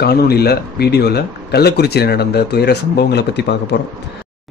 காணொலியில் வீடியோவில் கள்ளக்குறிச்சியில் நடந்த துயர சம்பவங்களை பற்றி பார்க்க போகிறோம்.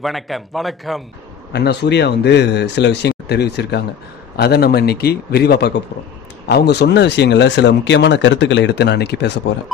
வணக்கம் வணக்கம். அண்ணா சூர்யா சில விஷயங்கள் தெரிவிச்சிருக்காங்க. அதை நம்ம இன்னைக்கு விரிவாக பார்க்க போகிறோம். அவங்க சொன்ன விஷயங்களில் சில முக்கியமான கருத்துக்களை எடுத்து நான் இன்னைக்கு பேச போகிறேன்.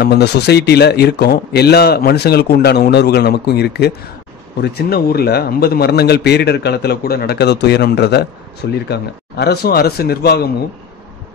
நம்ம இந்த சொசைட்டியில் இருக்கோம், எல்லா மனுஷங்களுக்கும் உண்டான உணர்வுகள் நமக்கும் இருக்குது. ஒரு சின்ன ஊரில் 50 மரணங்கள் பேரிடர் காலத்தில் கூட நடக்காத துயரம்ன்றத சொல்லியிருக்காங்க. அரசு நிர்வாகமும்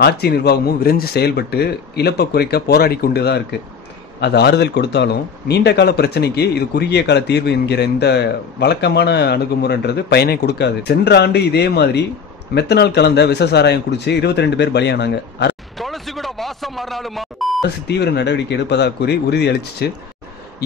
ஆட்சி நிர்வாகமும் விரைஞ்சு செயல்பட்டு இழப்பை குறைக்க போராடி கொண்டு தான் இருக்குது. அது ஆறுதல் கொடுத்தாலும் நீண்ட கால பிரச்சனைக்கு இது குறுகிய கால தீர்வு என்கிற இந்த வழக்கமான அணுகுமுறைன்றது பயனை கொடுக்காது. சென்ற ஆண்டு இதே மாதிரி மெத்தனால் கலந்த விஷசாராயம் குடிச்சு 22 பேர் பலியானாங்க. அரசு தீவிர நடவடிக்கை எடுப்பதாக கூறி உறுதி அளிச்சிச்சு.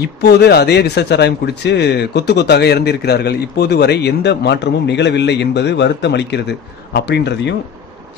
இப்போது அதே விஷச்சாராயம் குடிச்சு கொத்து கொத்தாக இறந்திருக்கிறார்கள். இப்போது வரை எந்த மாற்றமும் நிகழவில்லை என்பது வருத்தம் அளிக்கிறது அப்படின்றதையும்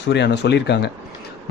சூர்யா சொல்லியிருக்காங்க.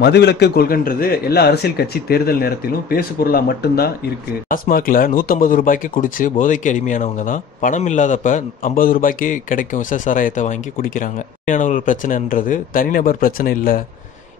மதுவிலக்கு கொள்கைன்றது எல்லா அரசியல் கட்சி தேர்தல் நேரத்திலும் பேசு பொருளா மட்டும்தான் இருக்கு. டாஸ்மாக்ல 150 ரூபாய்க்கு குடிச்சு போதைக்கு அடிமையானவங்க தான் பணம் இல்லாதப்ப 50 ரூபாய்க்கு கிடைக்கும் விஷசாராயத்தை வாங்கி குடிக்கிறாங்க. அடிமையானவர்கள் பிரச்சனைன்றது தனிநபர் பிரச்சனை இல்லை.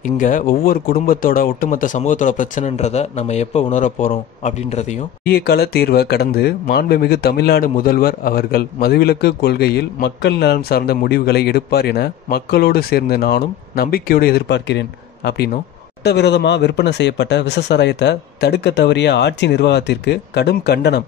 இங்க ஒவ்வொரு குடும்பத்தோட ஒட்டுமொத்த சமூகத்தோட பிரச்சனைன்றத நம்ம எப்போ உணர போறோம் அப்படின்றதையும் குறுகிய கால தீர்வை கடந்து மாண்புமிகு தமிழ்நாடு முதல்வர் அவர்கள் மதுவிலக்கு கொள்கையில் மக்கள் நலன் சார்ந்த முடிவுகளை எடுப்பார் என மக்களோடு சேர்ந்து நானும் நம்பிக்கையோடு எதிர்பார்க்கிறேன் அப்படின்னும், சட்டவிரோதமாக விற்பனை செய்யப்பட்ட விஷசாராயத்தை தடுக்க தவறிய ஆட்சி நிர்வாகத்திற்கு கடும் கண்டனம்,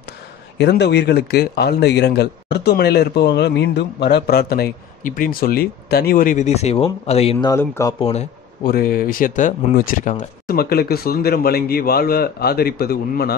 இறந்த உயிர்களுக்கு ஆழ்ந்த இரங்கல், மருத்துவமனையில் இருப்பவங்க மீண்டும் வர பிரார்த்தனை இப்படின்னு சொல்லி தனி ஒரு விதி செய்வோம், அதை என்னாலும் காப்போன்னு ஒரு விஷயத்த முன் வச்சிருக்காங்க. மக்களுக்கு சுதந்திரம் வழங்கி வாழ்வை ஆதரிப்பது உண்மைனா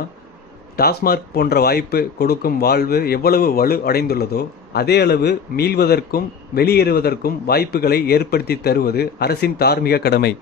டாஸ்மாக் போன்ற வாய்ப்பு கொடுக்கும் வாழ்வு எவ்வளவு வலு அடைந்துள்ளதோ அதே அளவு மீள்வதற்கும் வெளியேறுவதற்கும் வாய்ப்புகளை ஏற்படுத்தி தருவது அரசின் தார்மீக கடமை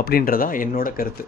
அப்படின்றதா என்னோட கருத்து.